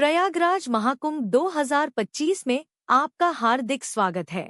प्रयागराज महाकुंभ 2025 में आपका हार्दिक स्वागत है।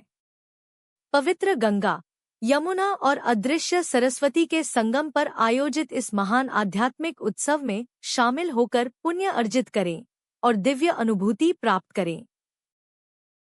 पवित्र गंगा, यमुना और अदृश्य सरस्वती के संगम पर आयोजित इस महान आध्यात्मिक उत्सव में शामिल होकर पुण्य अर्जित करें और दिव्य अनुभूति प्राप्त करें।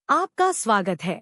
आपका स्वागत है।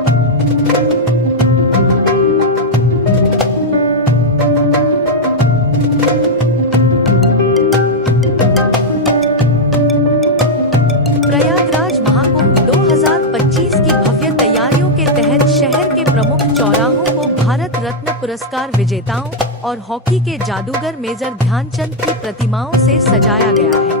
प्रयागराज महाकुंभ 2025 की भव्य तैयारियों के तहत शहर के प्रमुख चौराहों को भारत रत्न पुरस्कार विजेताओं और हॉकी के जादूगर मेजर ध्यानचंद की प्रतिमाओं से सजाया गया है।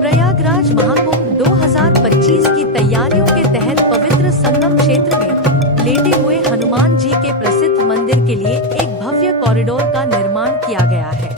प्रयागराज महाकुंभ 2025 की तैयारियों के तहत पवित्र संगम क्षेत्र में लेटे हुए हनुमान जी के प्रसिद्ध मंदिर के लिए एक भव्य कॉरिडोर का निर्माण किया गया है।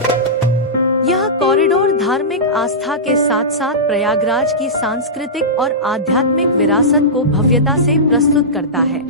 यह कॉरिडोर धार्मिक आस्था के साथ साथ प्रयागराज की सांस्कृतिक और आध्यात्मिक विरासत को भव्यता से प्रस्तुत करता है।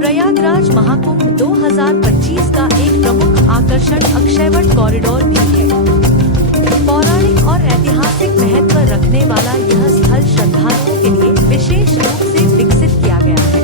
प्रयागराज महाकुंभ 2025 का एक प्रमुख आकर्षण अक्षयवट कॉरिडोर भी है। पौराणिक और ऐतिहासिक महत्व रखने वाला यह स्थल श्रद्धालुओं के लिए विशेष रूप से विकसित किया गया है।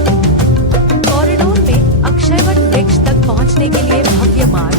कॉरिडोर में अक्षयवट वृक्ष तक पहुंचने के लिए भव्य मार्ग,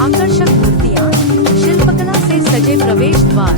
आकर्षक मूर्तियां, शिल्पकला से सजे प्रवेश द्वार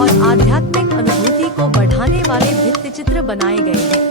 और आध्यात्मिक अनुभूति को बढ़ाने वाले भित्तिचित्र बनाए गए हैं।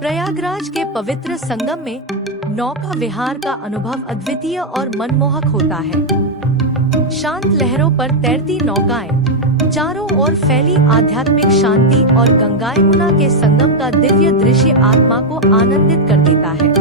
प्रयागराज के पवित्र संगम में नौका विहार का अनुभव अद्वितीय और मनमोहक होता है। शांत लहरों पर तैरती नौकाएं, चारों ओर फैली आध्यात्मिक शांति और गंगा यमुना के संगम का दिव्य दृश्य आत्मा को आनंदित कर देता है।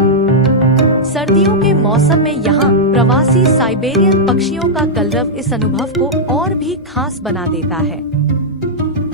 सर्दियों के मौसम में यहाँ प्रवासी साइबेरियन पक्षियों का कलरव इस अनुभव को और भी खास बना देता है।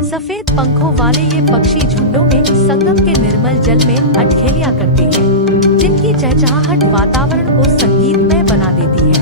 सफेद पंखों वाले ये पक्षी झुंडों में संगम के निर्मल जल में अठखेलियां करते हैं, जिनकी चहचहाहट वातावरण को संगीतमय बना देती है।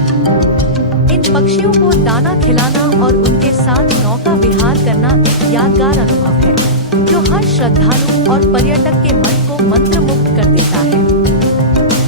इन पक्षियों को दाना खिलाना और उनके साथ नौका विहार करना एक यादगार अनुभव है, जो हर श्रद्धालु और पर्यटक के मन को मंत्रमुग्ध कर देता है।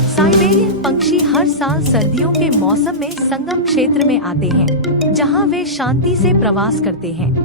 साइबेरियन पक्षी हर साल सर्दियों के मौसम में संगम क्षेत्र में आते हैं, जहां वे शांति से प्रवास करते हैं।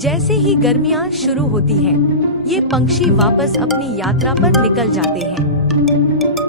जैसे ही गर्मियां शुरू होती हैं, ये पक्षी वापस अपनी यात्रा पर निकल जाते हैं।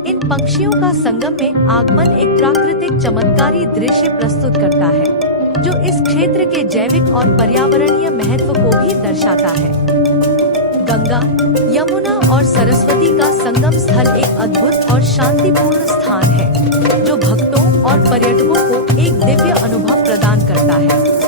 इन पक्षियों का संगम में आगमन एक प्राकृतिक चमत्कारी दृश्य प्रस्तुत करता है, जो इस क्षेत्र के जैविक और पर्यावरणीय महत्व को भी दर्शाता है। गंगा, यमुना और सरस्वती का संगम स्थल एक अद्भुत और शांतिपूर्ण स्थान है, जो भक्तों और पर्यटकों को एक दिव्य अनुभव प्रदान करता है।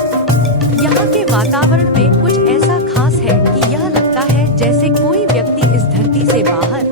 यहाँ के वातावरण में कुछ ऐसा खास है कि यह लगता है जैसे कोई व्यक्ति इस धरती से बाहर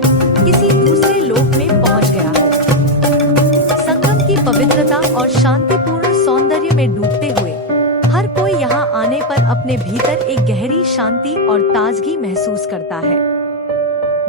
किसी दूसरे लोक में पहुँच गया हो। संगम की पवित्रता और शांतिपूर्ण सौंदर्य में डूबते हुए हर कोई यहाँ आने पर अपने भीतर एक गहरी शांति और ताजगी महसूस करता है।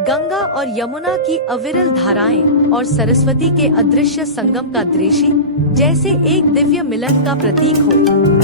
गंगा और यमुना की अविरल धाराएं और सरस्वती के अदृश्य संगम का दृश्य जैसे एक दिव्य मिलन का प्रतीक हो।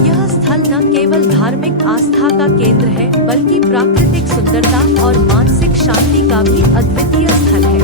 यह स्थल न केवल धार्मिक आस्था का केंद्र है, बल्कि प्राकृतिक सुंदरता और मानसिक शांति का भी अद्वितीय स्थल है।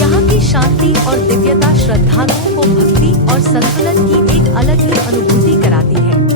यहाँ की शांति और दिव्यता श्रद्धालुओं को भक्ति और संतुलन की एक अलग ही अनुभूति कराती है।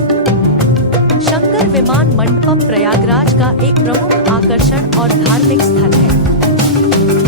शंकर विमान मंडपम प्रयागराज का एक प्रमुख आकर्षण और धार्मिक स्थल है।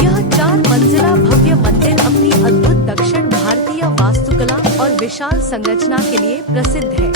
यह 4 मंजिला भव्य मंदिर अपनी अद्भुत दक्षिण भारतीय वास्तुकला और विशाल संरचना के लिए प्रसिद्ध है।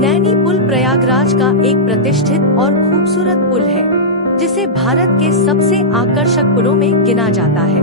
नैनी पुल प्रयागराज का एक प्रतिष्ठित और खूबसूरत पुल है, जिसे भारत के सबसे आकर्षक पुलों में गिना जाता है।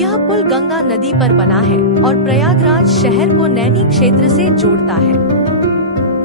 यह पुल गंगा नदी पर बना है और प्रयागराज शहर को नैनी क्षेत्र से जोड़ता है।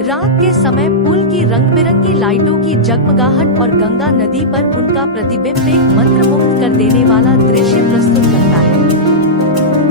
रात के समय पुल की रंग-बिरंगी लाइटों की जगमगाहट और गंगा नदी पर उनका प्रतिबिंब एक मंत्रमुग्ध कर देने वाला दृश्य प्रस्तुत करता है।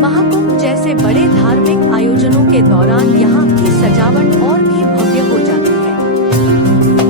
महाकुंभ जैसे बड़े धार्मिक आयोजनों के दौरान यहाँ की सजावट और भी भव्य हो जाती है।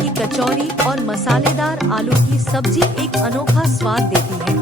की कचौरी और मसालेदार आलू की सब्जी एक अनोखा स्वाद देती है।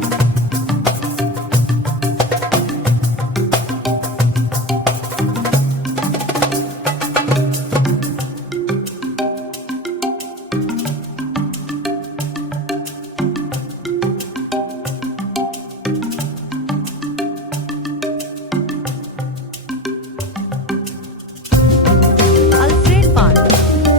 अल्फ्रेड पार्क,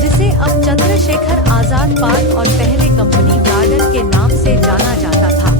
जिसे अब चंद्रशेखर आजाद पार्क और पहले कंपनी गार्डन के नाम से जाना जाता था,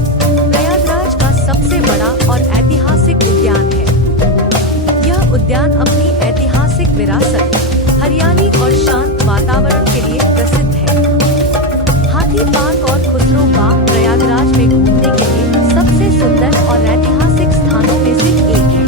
प्रयागराज का सबसे बड़ा और ऐतिहासिक उद्यान है। यह उद्यान अपनी ऐतिहासिक विरासत, हरियाली और शांत वातावरण के लिए प्रसिद्ध है। हाथी पार्क और खुसरो बाग प्रयागराज में घूमने के लिए सबसे सुंदर और ऐतिहासिक स्थानों में से एक है।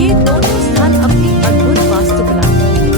ये दोनों स्थान अपनी अद्भुत वास्तुकला,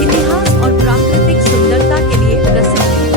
इतिहास और प्राकृतिक सुंदरता के लिए प्रसिद्ध हैं।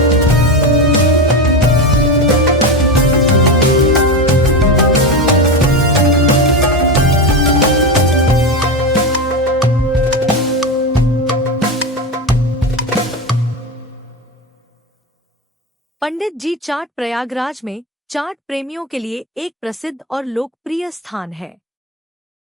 पंडित जी चाट प्रयागराज में चाट प्रेमियों के लिए एक प्रसिद्ध और लोकप्रिय स्थान है।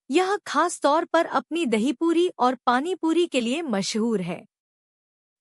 यह खास तौर पर अपनी दही पूरी और पानी पूरी के लिए मशहूर है।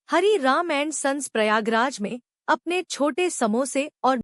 हरी राम एंड सन्स प्रयागराज में अपने छोटे समोसे और